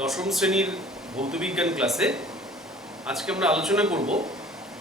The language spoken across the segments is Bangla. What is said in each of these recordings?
দশম শ্রেণীর ভৌতবিজ্ঞান ক্লাসে আজকে আমরা আলোচনা করব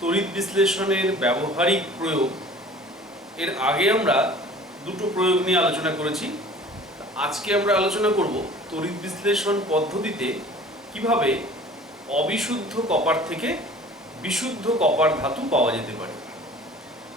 তড়িৎ বিশ্লেষণের ব্যবহারিক প্রয়োগ। এর আগে আমরা দুটো প্রয়োগ নিয়ে আলোচনা করেছি। আজকে আমরা আলোচনা করব তড়িৎ বিশ্লেষণ পদ্ধতিতে কিভাবে অবিশুদ্ধ কপার থেকে বিশুদ্ধ কপার ধাতু পাওয়া যেতে পারে।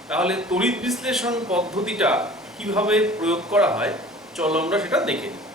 তাহলে তড়িৎ বিশ্লেষণ পদ্ধতিটা কিভাবে প্রয়োগ করা হয় চলো আমরা সেটা দেখে নিই।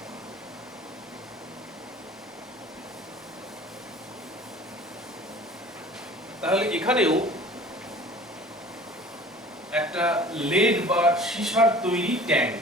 তাহলে এখানেও একটা লেড বা সীসার তৈরি ট্যাঙ্ক,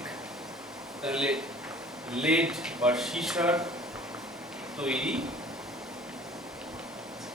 তাহলে লেড বা সীসার তৈরি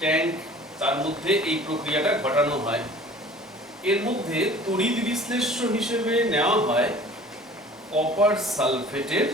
ট্যাঙ্ক, তার মধ্যে এই প্রক্রিয়াটা ঘটানো হয়। এর মধ্যে তড়িৎ বিশ্লেষ্য হিসেবে নেওয়া হয় কপার সালফেটের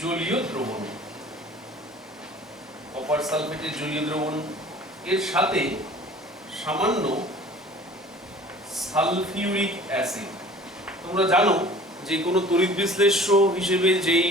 জলীয় দ্রবণ। কপার সালফেটের জলীয় দ্রবণ এর সাথে সামান্য সালফিউরিক অ্যাসিড। তোমরা জানো যে কোনো তড়িৎ বিশ্লেষ্য হিসেবে যেই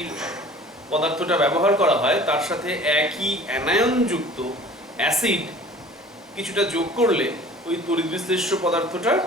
পদার্থটা ব্যবহার করা হয় তার সাথে একই অ্যানায়নযুক্ত অ্যাসিড কিছুটা যোগ করলে ওই তড়িৎ বিশ্লেষ্য পদার্থটার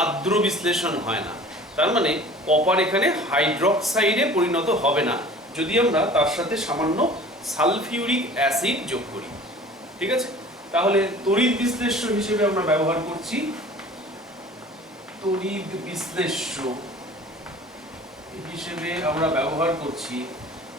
আর্দ্র বিশ্লেষণ হয় না। তার মানে কপার এখানে হাইড্রক্সাইডে পরিণত হবে না যদি আমরা তার সাথে সামান্য সালফিউরিক অ্যাসিড যোগ করি। ঠিক আছে, তাহলে তড়িৎ বিশ্লেষ্য হিসেবে আমরা ব্যবহার করছি তড়িৎ বিশ্লেষ্য হিসেবে আমরা ব্যবহার করছি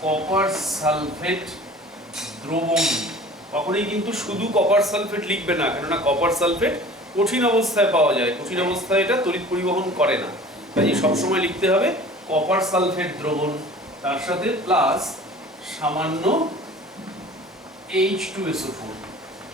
কপার সালফেট দ্রবণ। কখনোই কিন্তু শুধু কপার সালফেট লিখবে না, কেননা কপার সালফেট কঠিন অবস্থায় পাওয়া যায়, কঠিন অবস্থায় এটা তড়িৎ পরিবহন করে না। তাই সবসময় লিখতে হবে কপার সালফেট দ্রবণ, তার সাথে প্লাস সামান্য H2SO4।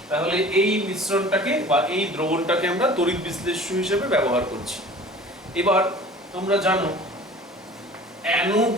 তাহলে এই মিশ্রণটাকে বা এই দ্রবণটাকে আমরা তড়িৎ বিশ্লেষ্য হিসেবে ব্যবহার করছি। এবার তোমরা জানো অ্যানোড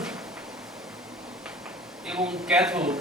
এবং ক্যাথোড।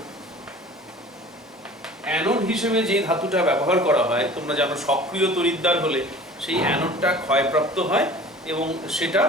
অ্যানোড হিসেবে যে ধাতুটা ব্যবহার করা হয় তোমরা জানো সক্রিয় তড়িৎদ্বার হলে সেই অ্যানোডটা ক্ষয়প্রাপ্ত হয় এবং সেটা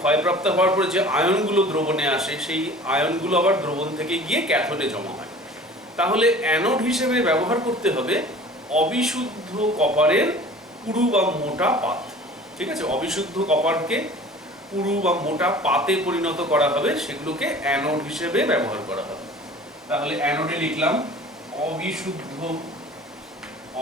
ক্ষয়প্রাপ্ত হওয়ার পরে যে আয়নগুলো দ্রবণে আসে সেই আয়নগুলো আবার দ্রবণ থেকে গিয়ে ক্যাথোডে জমা হয়। তাহলে অ্যানোড হিসেবে ব্যবহার করতে হবে অবিশুদ্ধ কপারের পুরু বা মোটা পাত। ঠিক আছে, অবিশুদ্ধ কপারকে পুরু বা মোটা পাতে পরিণত করা হবে, সেগুলোকে অ্যানোড হিসেবে ব্যবহার করা হবে। তাহলে অ্যানোডে লিখলাম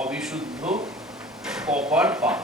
অবিশুদ্ধ কপার পাত।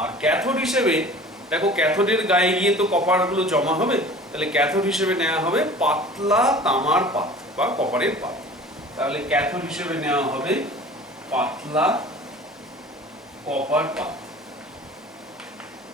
আর ক্যাথোড হিসেবে দেখো ক্যাথোডের গায়ে গিয়ে তো কপারগুলো জমা হবে, তাহলে ক্যাথোড হিসেবে নেওয়া হবে পাতলা তামার পাত বা কপারের পাত। তাহলে ক্যাথোড হিসেবে নেওয়া হবে পাতলা কপার পাত।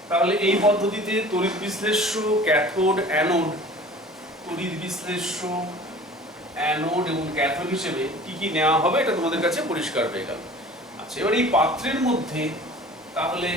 তাহলে এই পদ্ধতিতে তড়িৎ বিশ্লেষ্য ক্যাথোড অ্যানোড, তড়িৎ বিশ্লেষ্য অ্যানোড এবং ক্যাথোড হিসেবে কি কি নেওয়া হবে এটা তোমাদের কাছে পরিষ্কার হয়ে গেল। আচ্ছা, এবার এই পাত্রের মধ্যে তাহলে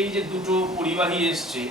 এই যে দুটো পরিবাহী এসছে,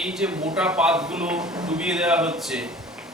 এই যে মোটা পাতগুলো ডুবিয়ে দেওয়া হচ্ছে,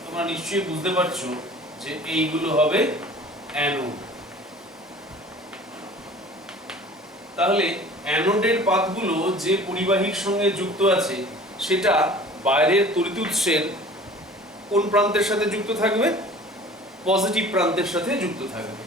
তোমরা নিশ্চয়ই বুঝতে পারছো যে এইগুলো হবে অ্যানোড। তাহলে অ্যানোডের পাতগুলো যে পরিবাহীর সঙ্গে যুক্ত আছে সেটা বাইরের তড়িৎ উৎসের কোন প্রান্তের সাথে যুক্ত থাকবে? পজিটিভ প্রান্তের সাথে যুক্ত থাকবে।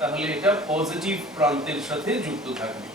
তাহলে এটা পজিটিভ প্রান্তের সাথে যুক্ত থাকবে।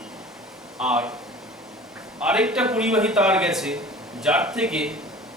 আর আরেকটা পরিবাহী তার গেছে যার থেকে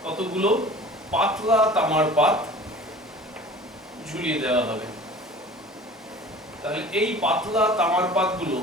কতগুলো পাতলা তামার পাত ঝুলিয়ে দেওয়া হবে। তাহলে এই পাতলা তামার পাতগুলো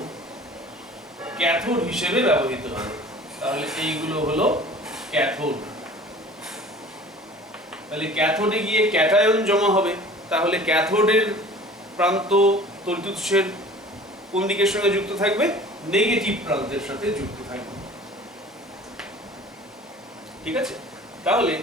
ক্যাথোড হিসেবে ব্যবহৃত হবে। তাহলে এইগুলো হলো ক্যাথোড। তাহলে ক্যাথোডে গিয়ে ক্যাটায়ন জমা হবে। তাহলে ক্যাথোডের প্রান্ত তড়িৎ উৎসের কোন দিকের সঙ্গে যুক্ত থাকবে? নেগেটিভ প্রান্তের সাথে যুক্ত থাকবে। ঠিক আছে, তাহলে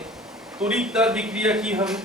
তড়িৎদ্বার বিক্রিয়া কি হবে?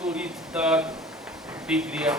তড়িৎদ্বার বিক্রিয়া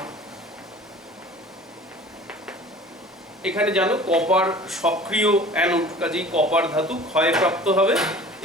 এখানে জানো কপার সক্রিয় অ্যানোড, কাজেই কপার ধাতু ক্ষয়প্রাপ্ত হবে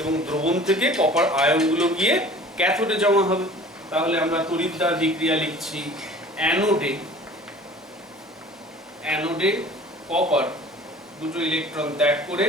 এবং দ্রবণ থেকে কপার আয়নগুলো গিয়ে ক্যাথোডে জমা হবে। তাহলে আমরা তড়িৎদ্বার বিক্রিয়া লিখছি অ্যানোডে অ্যানোডে কপার দুটো ইলেকট্রন ত্যাগ করে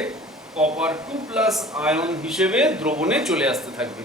কপার 2+ আয়ন হিসেবে দ্রবণে চলে আসতে থাকবে।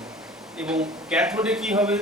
এবং ক্যাথোডে কি হবে?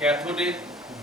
ক্যাথোডে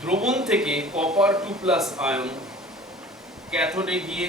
দ্রবণ থেকে কপার 2+ আয়ন ক্যাথোডে গিয়ে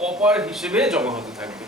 কপার হিসেবে জমা হতে থাকবে।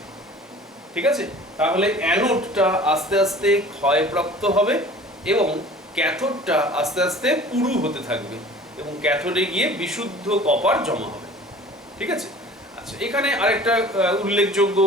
ঠিক আছে, তাহলে অ্যানোডটা আস্তে আস্তে ক্ষয়প্রাপ্ত হবে এবং ক্যাথোডটা আস্তে আস্তে পুরু হতে থাকবে এবং ক্যাথোডে গিয়ে বিশুদ্ধ কপার জমা হবে। ঠিক আছে, আচ্ছা এখানে আরেকটা উল্লেখযোগ্য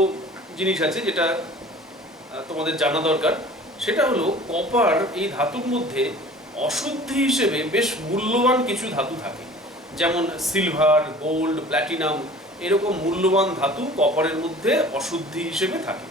জিনিস আছে যেটা তোমাদের জানা দরকার, সেটা হলো কপার এই ধাতুর মধ্যে অশুদ্ধি হিসেবে বেশ মূল্যবান কিছু ধাতু থাকে, যেমন সিলভার, গোল্ড, প্ল্যাটিনাম, এরকম মূল্যবান ধাতু কপারের মধ্যে অশুদ্ধি হিসেবে থাকে।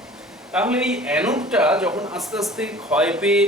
তাহলে এই অ্যানোডটা যখন আস্তে আস্তে ক্ষয় পেয়ে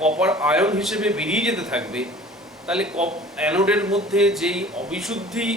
কপার আয়ন হিসেবে বেরিয়ে যেতে থাকবে, তাহলে অ্যানোডের মধ্যে যেই অবিশুদ্ধি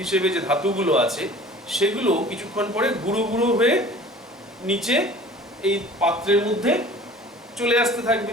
হিসেবে যে ধাতুগুলো আছে সেগুলো কিছুক্ষণ পরে গুঁড়ো গুঁড়ো হয়ে নিচে এই পাত্রের মধ্যে চলে আসতে থাকবে।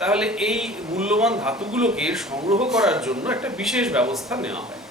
তাহলে এই মূল্যবান ধাতুগুলোকে সংগ্রহ করার জন্য একটা বিশেষ ব্যবস্থা নেওয়া হয়।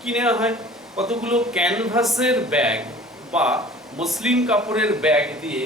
কি নেওয়া হয়? কতগুলো ক্যানভাসের ব্যাগ বা মসলিন কাপড়ের ব্যাগ দিয়ে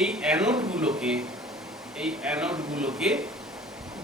এই অ্যানোডগুলোকে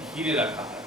ঘিরে রাখা হয়।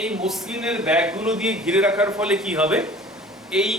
এই মসলিনের ব্যাগগুলো দিয়ে ঘিরে রাখার ফলে কি হবে? এই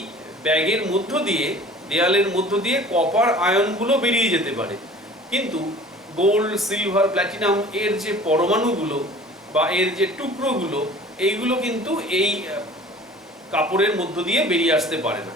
ব্যাগের মধ্য দিয়ে, দেয়ালের মধ্য দিয়ে কপার আয়নগুলো বেরিয়ে যেতে পারে, কিন্তু গোল্ড, সিলভার, প্ল্যাটিনাম এর যে পরমাণুগুলো বা এর যে টুকরোগুলো, এইগুলো কিন্তু এই কাপড়ের মধ্য দিয়ে বেরিয়ে আসতে পারে না।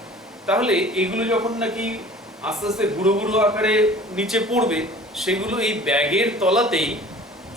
তাহলে এগুলো যখন নাকি আস্তে আস্তে গুঁড়ো গুঁড়ো আকারে নিচে পড়বে, সেগুলো এই ব্যাগের তলাতেই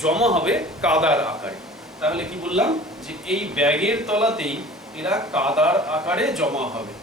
জমা হবে কাদার আকারে। তাহলে কি বললাম? যে এই ব্যাগের তলাতেই এরা কাদার আকারে জমা হবে।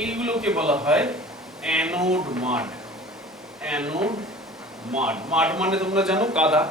এইগুলোকে বলা হয় অ্যানোড মাড। অ্যানোড মাড, মাড মানে তোমরা জানো কাদা।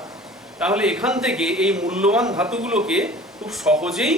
তাহলে এখান থেকে এই মূল্যবান ধাতুগুলোকে খুব সহজেই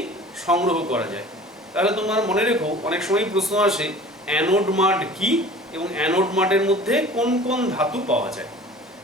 সংগ্রহ করা যায়। তাহলে তোমরা মনে রেখো, অনেক সময় প্রশ্ন আসে অ্যানোড মাড কি এবং অ্যানোড মাডের মধ্যে কোন কোন ধাতু পাওয়া যায়।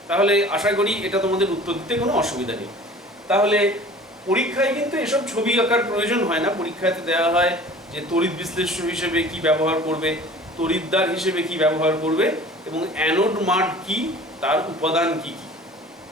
তাহলে আশা করি এটা তোমাদের উত্তর দিতে কোনো অসুবিধা নেই। তাহলে পরীক্ষায় কিন্তু এসব ছবি আঁকার প্রয়োজন হয় না। পরীক্ষাতে দেওয়া হয় যে তড়িৎ বিশ্লেষ্য হিসেবে কি ব্যবহার করবে, তড়িৎদ্বার হিসেবে কি ব্যবহার করবে এবং অ্যানোড মাড কি, তার উপাদান কি কি।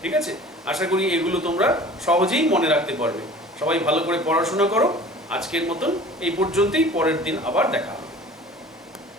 ঠিক আছে, আশা করি এগুলো তোমরা সহজেই মনে রাখতে পারবে। সবাই ভালো করে পড়াশোনা করো। আজকের মতন এই পর্যন্তই, পরের দিন আবার দেখা হবে।